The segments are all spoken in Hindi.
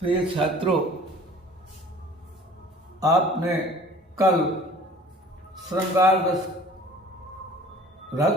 प्रिय छात्रों, आपने कल श्रृंगार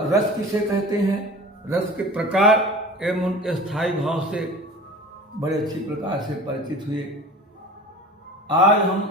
रस किसे कहते हैं, रस के प्रकार एवं उनके स्थायी भाव से बड़े अच्छी प्रकार से परिचित हुए। आज हम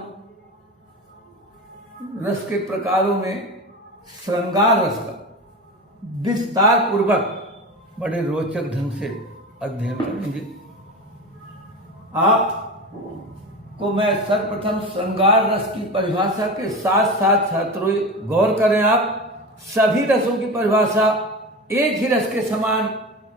रस के प्रकारों में श्रृंगार रस का विस्तार पूर्वक बड़े रोचक ढंग से अध्ययन करेंगे। आपको मैं सर्वप्रथम श्रृंगार रस की परिभाषा के साथ साथ छात्रों गौर करें, आप सभी रसों की परिभाषा एक ही रस के समान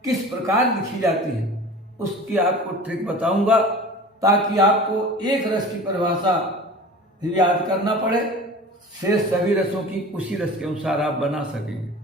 किस प्रकार लिखी जाती है उसकी आपको ट्रिक बताऊंगा, ताकि आपको एक रस की परिभाषा याद करना पड़े, शेष सभी रसों की उसी रस के अनुसार आप बना सकेंगे।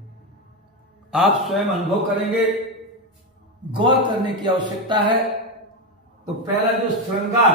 आप स्वयं अनुभव करेंगे, गौर करने की आवश्यकता है। तो पहला जो श्रृंगार,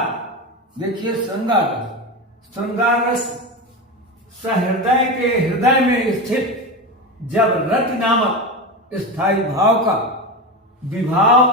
देखिए श्रृंगार रस सहृदय के हृदय में स्थित जब रति नामक स्थायी भाव का विभाव,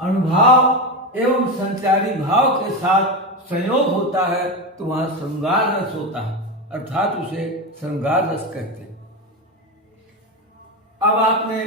अनुभाव एवं संचारी भाव के साथ संयोग होता है तो वहां श्रृंगार रस होता है, अर्थात उसे श्रृंगार रस कहते हैं। अब आपने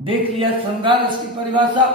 देख लिया श्रृंगार रस की परिभाषा।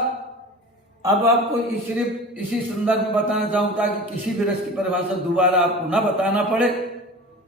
अब आपको सिर्फ इसी संदर्भ में बताना चाहूंगा कि किसी भी रस की परिभाषा दोबारा आपको ना बताना पड़े।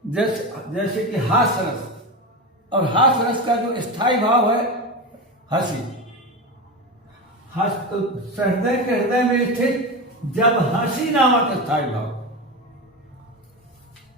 जैसे कि हास्य रस, और हास्य रस का जो स्थायी भाव है हंसी, तो हृदय के हृदय में स्थित जब हंसी नामक स्थायी भाव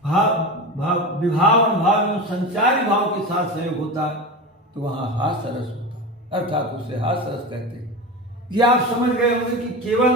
विभाव, अनुभाव एवं संचारी भाव के साथ संयोग होता है तो वहां हास्य रस होता है, अर्थात उसे हास्य रस कहते हैं। ये आप समझ गए होंगे कि केवल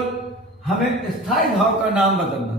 हमें स्थायी भाव का नाम बदलना,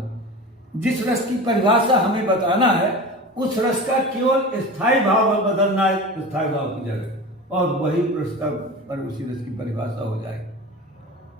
जिस रस की परिभाषा हमें बताना है उस रस का केवल स्थायी भाव बदलना है स्थायी भाव की जगह, और वही प्रस्ताव पर उसी रस की परिभाषा हो जाएगी।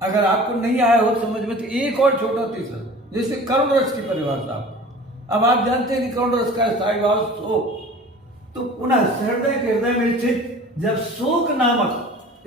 अगर आपको नहीं आया हो समझ में तो एक और छोटा तीसरा, जैसे करुण रस की परिभाषा। अब आप जानते हैं कि करुण रस का स्थायी भाव शोक, तो पुनः हृदय के हृदय में स्थित जब शोक नामक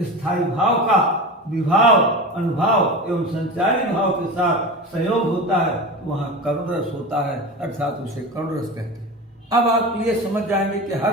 स्थायी भाव का विभाव, अनुभाव एवं संचारी भाव के साथ संयोग होता है तो वहां करुण रस होता है, अर्थात उसे करुण रस कहते हैं। अब आप ये समझ जाएंगे कि हर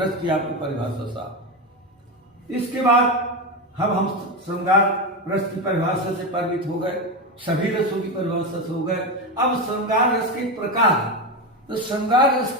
रस की आपको परिभाषा साफ। इसके बाद हम श्रृंगार रस की परिभाषा से परिचित हो गए, सभी रसों की परिभाषा से हो गए। अब श्रृंगार रस के प्रकार, तो श्रृंगार रस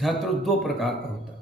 छात्रों दो प्रकार का होता है।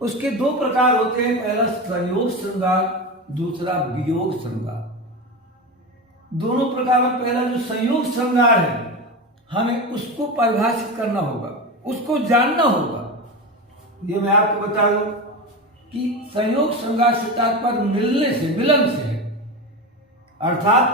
उसके दो प्रकार होते हैं, पहला संयोग श्रृंगार, दूसरा वियोग श्रृंगार। दोनों प्रकार में पहला जो संयोग श्रृंगार है हमें उसको परिभाषित करना होगा, उसको जानना होगा। ये मैं आपको बता दूं कि संयोग श्रृंगार से तात्पर्य मिलने से, मिलन से है, अर्थात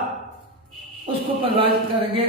उसको परिभाषित करेंगे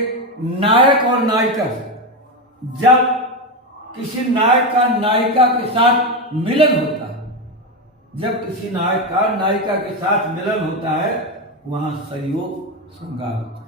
नायक और नायिका से। जब किसी नायक का नायिका के साथ मिलन होता है, जब किसी नायक का नायिका के साथ मिलन होता है वहां संयोग श्रृंगार होता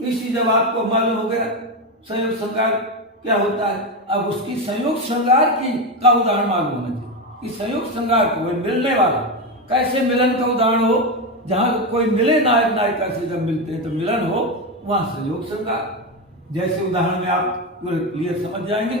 है। इसी जब आपको मालूम हो गया संयोग श्रृंगार क्या होता है, अब उसकी संयोग श्रृंगार की का उदाहरण मालूम होना चाहिए कि संयोग श्रृंगार को मिलने वाला कैसे मिलन का उदाहरण हो, जहां कोई मिले नायक नायिका से जब मिलते हैं तो मिलन हो, वहां संयोग श्रृंगार। जैसे उदाहरण में आप क्लियर समझ जाएंगे।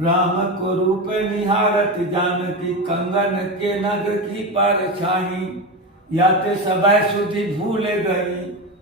राम को रूप निहारत जानकी कंगन के नग की परछाई, याते सबय सुधि भूल गई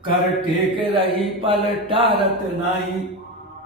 कर टेक रही पलटारत नाई।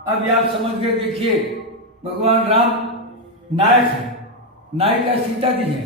अब आप समझ गए। देखिए भगवान राम नायक है, नायिका सीता जी है।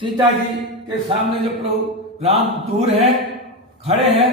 सीता जी के सामने जो प्रभु राम दूर है, खड़े हैं,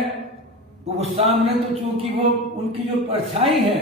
तो वो सामने तो चूंकि वो उनकी जो परछाई है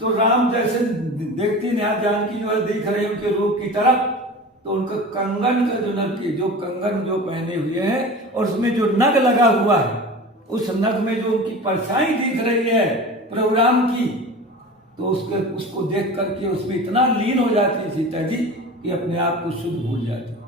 तो राम जैसे देखती नहीं, जानकी जो है देख रहे हैं उनके रूप की तरफ, तो उनका कंगन का जो नग की जो कंगन जो पहने हुए हैं और उसमें जो नग लगा हुआ है, उस नग में जो उनकी परछाई दिख रही है प्रभु राम की, तो उसको देख करके उसमें इतना लीन हो जाती है सीता जी कि अपने आप को शुद्ध भूल जाती है।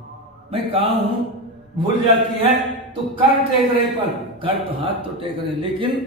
मैं कहाँ हूं भूल जाती है। तो कर टेक रहे, पर कर तो हाथ तो टेक रहे लेकिन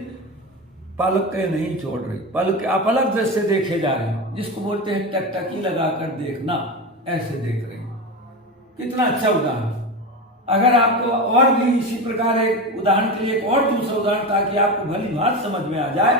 पलक के नहीं छोड़ रही, पलक अपलक दृष्टि से देखे जा रहे हैं, जिसको बोलते हैं टकटकी लगाकर देखना, ऐसे देख रहे हैं। कितना अच्छा उदाहरण। अगर आपको और भी इसी प्रकार एक उदाहरण के लिए एक और दूसरा उदाहरण ताकि आपको भली बात समझ में आ जाए।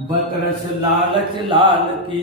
बतरस लालच लाल की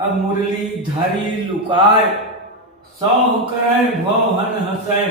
अब मुरली धरी लुकाए, सौ करे भौहन हंसे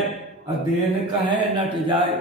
अदेन कहे नट जाए।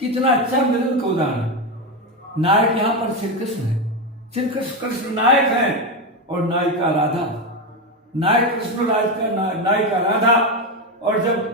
कितना अच्छा मिलन का उदाहरण। नायक यहाँ पर श्री कृष्ण है, श्री कृष्ण नायक है और नायिका राधा। नायक कृष्ण नायिका राधा। और जब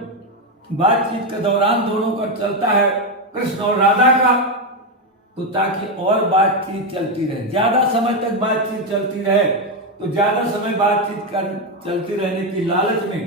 बातचीत के दौरान दोनों का चलता है कृष्ण और राधा का, तो ताकि और बातचीत चलती रहे, ज्यादा समय तक बातचीत चलती रहे, तो ज्यादा समय बातचीत चलती रहने की लालच में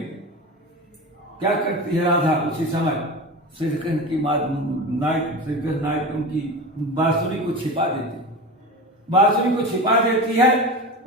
क्या करती है राधा, उसी समय श्री कृष्ण की श्री कृष्ण नायक उनकी बांसुरी को छिपा देती है, बांसुरी को छिपा देती है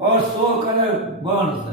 और सो कर बन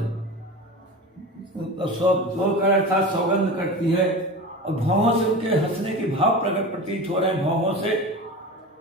अर्थात सौगंध करती है। और भौहों से उनके हंसने के भाव प्रतीत हो रहे हैं, भौहों से,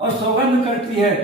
और सौगंध करती है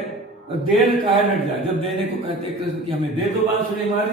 देर काहे नट जाए। जब देने को कहते हैं कृष्ण की हमें दे दो बांसुरी हमारी,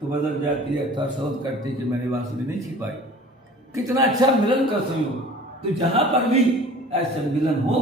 तो बदल जाती है अर्थात सौगंध करती है कि मैंने बांसुरी नहीं छिपाई। कितना अच्छा मिलन का संयोग। तो जहां पर भी ऐसा मिलन हो,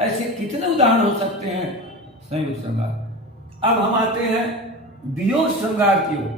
ऐसे कितने उदाहरण हो सकते हैं संयोग श्रृंगार। अब हम आते हैं वियोग श्रृंगार की ओर।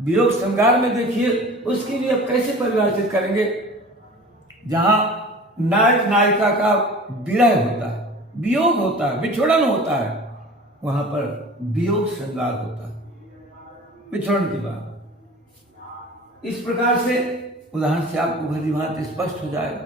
वियोग श्रृंगार में देखिए उसकी भी अब कैसे परिभाषित करेंगे। जहां नायक नायिका का विरह होता है, वियोग होता है, बिछड़न होता है, वहां पर वियोग श्रृंगार होता है, बिछड़न की बात। इस प्रकार से उदाहरण से आपको भली भांति स्पष्ट हो जाएगा।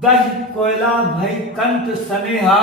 दज कोयला भई कंठ सनेहा,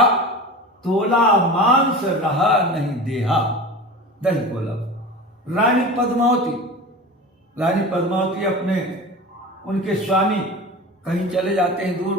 तोला मांस रहा नहीं देहा। दज कोयला रानी पद्मावती अपने उनके स्वामी कहीं चले जाते हैं दूर,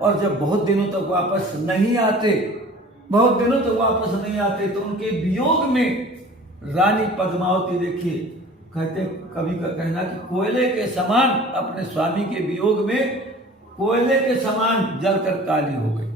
और जब बहुत दिनों तक वापस नहीं आते, तो उनके वियोग में रानी पद्मावती देखिए कहते, कवि का कहना कि कोयले के समान, अपने स्वामी के वियोग में कोयले के समान जलकर काली हो गई,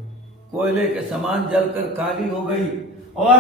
कोयले के समान जलकर काली हो गई। और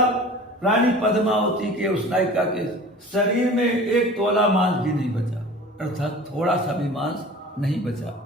रानी पद्मावती के उस नायिका के शरीर में एक तोला मांस भी नहीं बचा, अर्थात थोड़ा सा भी मांस नहीं बचा।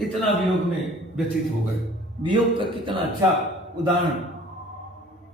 इतना वियोग में व्यथित हो गए। वियोग का कितना अच्छा उदाहरण।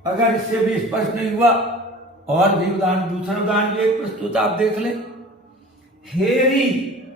अगर इससे भी स्पष्ट नहीं हुआ, और भी उदाहरण, दूसरा उदाहरण भी एक प्रस्तुत आप देख लें। हेरी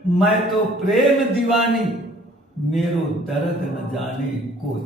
मैं तो प्रेम दीवानी, मेरो दर्द न जाने कोई।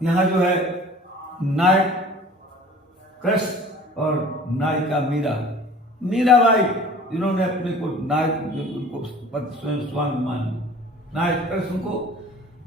यहां जो है नायक कृष्ण और नायिका मीराबाई, जिन्होंने अपने को नायक, उनको स्वयं स्वामी मान लिया, नायक कृष्ण को।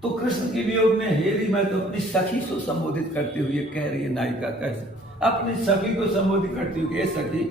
तो कृष्ण के वियोग में हेरी मैं तो अपनी सखी से संबोधित करते हुए कह रही है नायिका, कैसे अपनी सखी को संबोधित करती हुई, सखी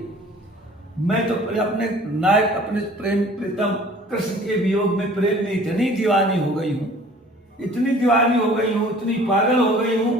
मैं तो अपने नायक, अपने प्रेम प्रीतम कृष्ण के वियोग में प्रेम में इतनी दीवानी हो गई हूं, इतनी पागल हो गई हूं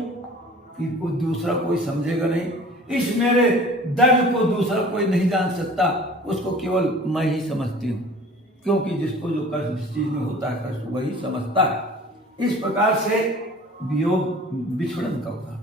कि दूसरा कोई समझेगा नहीं। इस मेरे दर्द को दूसरा कोई नहीं जान सकता, उसको केवल मैं ही समझती हूँ, क्योंकि जिसको जो कष्ट जिस चीज में होता है कष्ट वही समझता है। इस प्रकार से वियोग बिछड़न का होगा।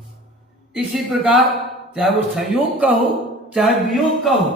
इसी प्रकार चाहे वो संयोग का हो चाहे वियोग का हो,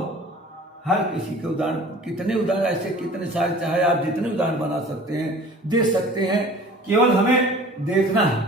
हर किसी के उदाहरण, कितने उदाहरण ऐसे, कितने सारे, चाहे आप जितने उदाहरण बना सकते हैं, दे सकते हैं। केवल हमें देखना है।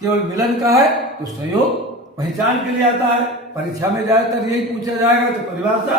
केवल मिलन का है तो संयोग पहचान के लिए आता है। परीक्षा में ज्यादातर यही पूछा जाएगा, तो परिभाषा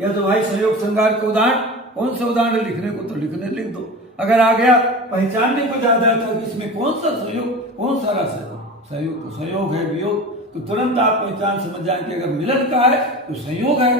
या तो भाई संयोग श्रृंगार के उदाहरण, कौन सा उदाहरण लिखने को तो लिख दो। अगर आ गया पहचानने को ज्यादा था कि इसमें कौन सा संयोग, कौन सा रस है, संयोग तो संयोग है, वियोग तो तुरंत आप पहचान समझ जाएंगे। अगर मिलन का है तो संयोग है,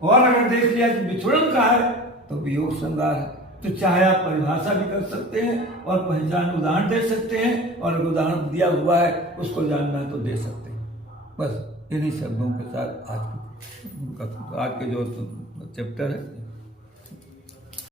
और अगर देख लिया कि बिछड़न का है तो वियोग श्रृंगार है। तो चाहे आप परिभाषा भी कर सकते हैं और पहचान उदाहरण दे सकते हैं, और अगर उदाहरण दिया हुआ है उसको जानना है तो दे सकते हैं। बस इन्हीं शब्दों के साथ आज के जो चैप्टर है